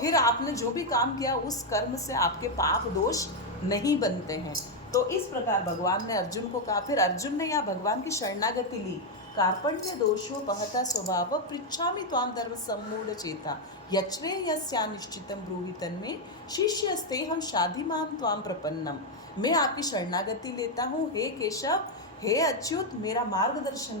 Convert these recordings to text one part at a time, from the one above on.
फिर आपने जो भी काम किया उस कर्म से आपके पाप दोष नहीं बनते हैं। तो इस प्रकार भगवान ने अर्जुन को कहा। फिर अर्जुन ने यहाँ भगवान की शरणागति ली। कार्पण्य दोषो पहता स्वभाव पृच्छामि त्वां धर्म सम्मूढ़ चेता यच्वे यस्या निश्चितम ब्रूहि तन्मे शिष्यस्ते हम शाधि माम त्वां प्रपन्नम। मैं आपकी शरणागति लेता हूँ हे केशव, हे अच्युत, मेरा मार्गदर्शन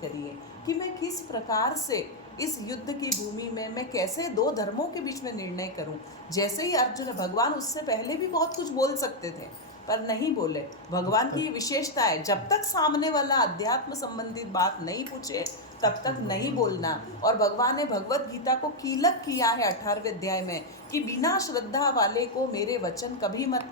करिए कि मैं किस प्रकार से इस युद्ध की भूमि में मैं कैसे दो धर्मों के बीच में निर्णय करूं। जैसे ही अर्जुन, भगवान उससे पहले भी बहुत कुछ बोल सकते थे पर नहीं बोले। भगवान की विशेषता है, जब तक सामने वाला अध्यात्म संबंधित बात नहीं पूछे तब तक नहीं बोलना। और भगवान ने भगवत गीता को कीलक किया है 18वें अध्याय में कि बिना श्रद्धा वाले को मेरे वचन कभी मत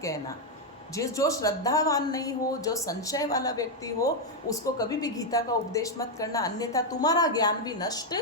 कहना। जो श्रद्धावान नहीं हो, जो संशय वाला व्यक्ति हो, उसको कभी भी गीता का उपदेश मत करना, अन्यथा तुम्हारा ज्ञान भी नष्ट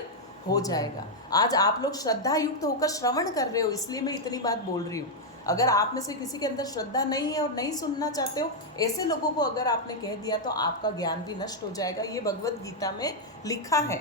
हो जाएगा। आज आप लोग श्रद्धा युक्त होकर श्रवण कर रहे हो, इसलिए मैं इतनी बात बोल रही हूँ। अगर आप में से किसी के अंदर श्रद्धा नहीं है और नहीं सुनना चाहते हो, ऐसे लोगों को अगर आपने कह दिया तो आपका ज्ञान भी नष्ट हो जाएगा। ये भगवत गीता में लिखा है।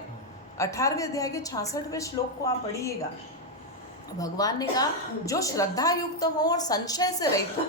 18वें अध्याय के 66वें श्लोक को आप पढ़िएगा। भगवान ने कहा जो श्रद्धा युक्त हो और संशय से रहित हो।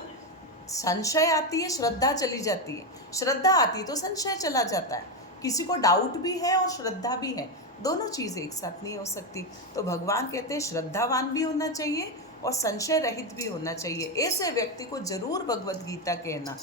संशय आती है, श्रद्धा चली जाती है, श्रद्धा आती है तो संशय चला जाता है। किसी को डाउट भी है और श्रद्धा भी है, दोनों चीज़ें एक साथ नहीं हो सकती। तो भगवान कहते हैं श्रद्धावान भी होना चाहिए और संशय रहित भी होना चाहिए। ऐसे व्यक्ति को जरूर भगवत गीता कहना।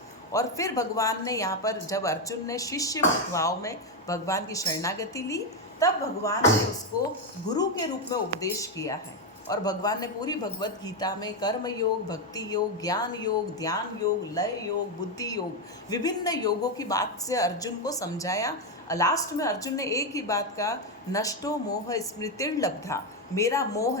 और फिर भगवान ने यहाँ पर, जब अर्जुन ने शिष्य भाव में भगवान की शरणागति ली, तब भगवान ने उसको गुरु के रूप में उपदेश किया है। और भगवान ने पूरी भगवत गीता में कर्म योग, भक्ति योग, ज्ञान योग, ध्यान योग, लय योग, बुद्धि योग, विभिन्न योगों की बात से अर्जुन को समझाया। लास्ट में अर्जुन ने एक ही बात कहा, नष्टो मोह स्मृतिर्लब्धा, मेरा मोह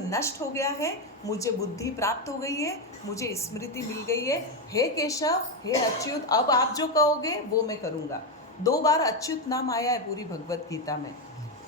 नष्ट हो गया है, मुझे बुद्धि प्राप्त हो गई है, मुझे स्मृति मिल गई है। हे केशव, हे अच्युत, अब आप जो कहोगे वो मैं करूँगा। 2 बार अच्युत नाम आया है पूरी भगवत गीता में।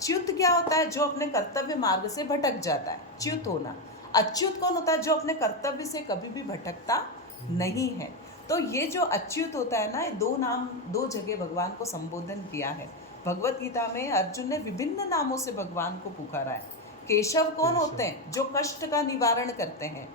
च्युत क्या होता है? जो अपने कर्तव्य मार्ग से भटक जाता है, च्युत होना। अच्युत कौन होता है? जो अपने कर्तव्य से कभी भी भटकता नहीं है। तो ये जो अच्युत होता है ना, ये 2 नाम 2 जगह भगवान को संबोधन किया है भगवत गीता में। अर्जुन ने विभिन्न नामों से भगवान को पुकारा है। केशव कौन होते हैं? जो कष्ट का निवारण करते हैं।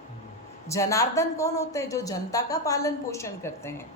जनार्दन कौन होते हैं? जो जनता का पालन पोषण करते हैं।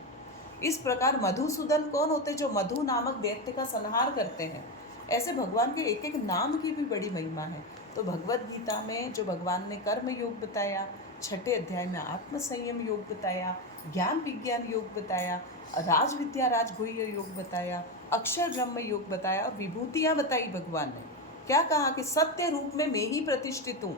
इस प्रकार मधुसूदन कौन होते हैं? जो मधु नामक दैत्य का संहार करते हैं। ऐसे भगवान के एक एक नाम की भी बड़ी महिमा है। तो भगवत गीता में जो भगवान ने कर्म योग बताया, 6ठे अध्याय में आत्म संयम योग बताया, ज्ञान विज्ञान योग बताया, राज विद्या राजगुह्य योग बताया, अक्षर ब्रह्म योग बताया और विभूतियाँ बताई। भगवान ने क्या कहा कि सत्य रूप में मैं ही प्रतिष्ठित हूँ।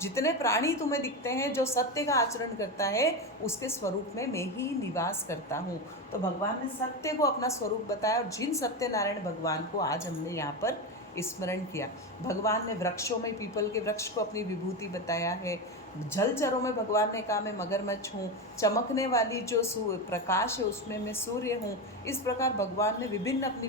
जितने प्राणी तुम्हें दिखते हैं, जो सत्य का आचरण करता है, उसके स्वरूप में मैं ही निवास करता हूँ। तो भगवान ने सत्य को अपना स्वरूप बताया और जिन सत्यनारायण भगवान को आज हमने यहाँ पर स्मरण किया। भगवान ने वृक्षों में पीपल के वृक्ष को अपनी विभूति बताया है। जलचरों में भगवान ने कहा मैं मगरमच्छ हूँ। चमकने वाली जो प्रकाश है उसमें मैं सूर्य हूँ। इस प्रकार भगवान ने विभिन्न अपनी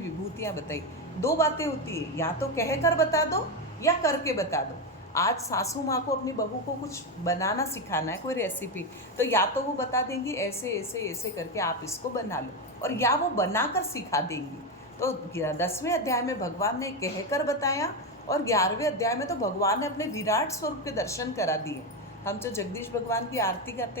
विभूतियाँ बताई। 2 बातें होती है, या तो कह कर बता दो या करके बता दो। आज सासू माँ को अपनी बहू को कुछ बनाना सिखाना है, कोई रेसिपी, तो या तो वो बता देंगी ऐसे ऐसे ऐसे करके आप इसको बना लो, और या वो बनाकर सिखा देंगी। तो 10वें अध्याय में भगवान ने कहकर बताया और 11वें अध्याय में तो भगवान ने अपने विराट स्वरूप के दर्शन करा दिए। हम जो जगदीश भगवान की आरती करते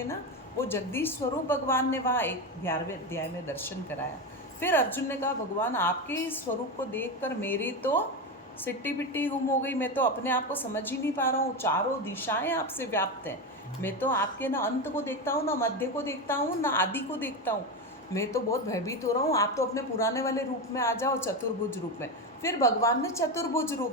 हैं ना, वो जगदीश स्वरूप भगवान ने वहाँ 11वें अध्याय में दर्शन कराया। फिर अर्जुन ने कहा भगवान आपके इस स्वरूप को देखकर मेरी तो सिट्टी पिट्टी गुम हो गई। मैं तो अपने आप को समझ ही नहीं पा रहा हूँ। चारों दिशाएं आपसे व्याप्त हैं। मैं तो आपके ना अंत को देखता हूँ, ना मध्य को देखता हूँ, ना आदि को देखता हूँ। मैं तो बहुत भयभीत हो रहा हूँ। आप तो अपने पुराने वाले रूप में आ जाओ, चतुर्भुज रूप में। फिर भगवान ने चतुर्भुज रूप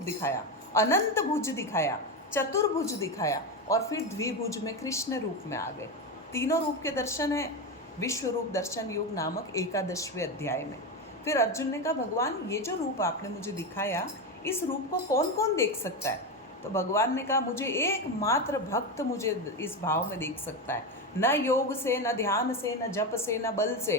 दिखाया, अनंत भुज दिखाया, चतुर्भुज दिखाया, और फिर द्विभुज में कृष्ण रूप में आ गए। तीनों रूप के दर्शन है विश्व रूप दर्शन योग नामक 11वें अध्याय में। फिर अर्जुन ने कहा भगवान ये जो रूप आपने मुझे दिखाया, इस रूप को कौन कौन देख सकता है? तो भगवान ने कहा मुझे एकमात्र भक्त मुझे इस भाव में देख सकता है। न योग से, न ध्यान से, न जप से, न बल से,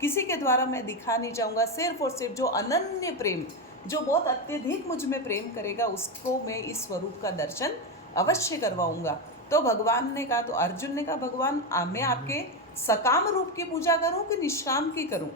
किसी के द्वारा मैं दिखा नहीं जाऊंगा। सिर्फ और सिर्फ जो अनन्य प्रेम, जो बहुत अत्यधिक मुझ में प्रेम करेगा, उसको मैं इस स्वरूप का दर्शन अवश्य करवाऊंगा। तो भगवान ने कहा, तो अर्जुन ने कहा भगवान मैं आपके सकाम रूप की पूजा करूं कि निष्काम की करूं?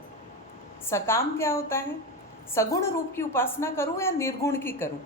सकाम क्या होता है? सगुण रूप की उपासना करूं या निर्गुण की करूं?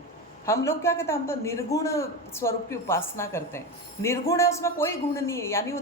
हम लोग क्या कहते हैं, हम तो निर्गुण स्वरूप की उपासना करते हैं। निर्गुण है, उसमें कोई गुण नहीं है, यानी वो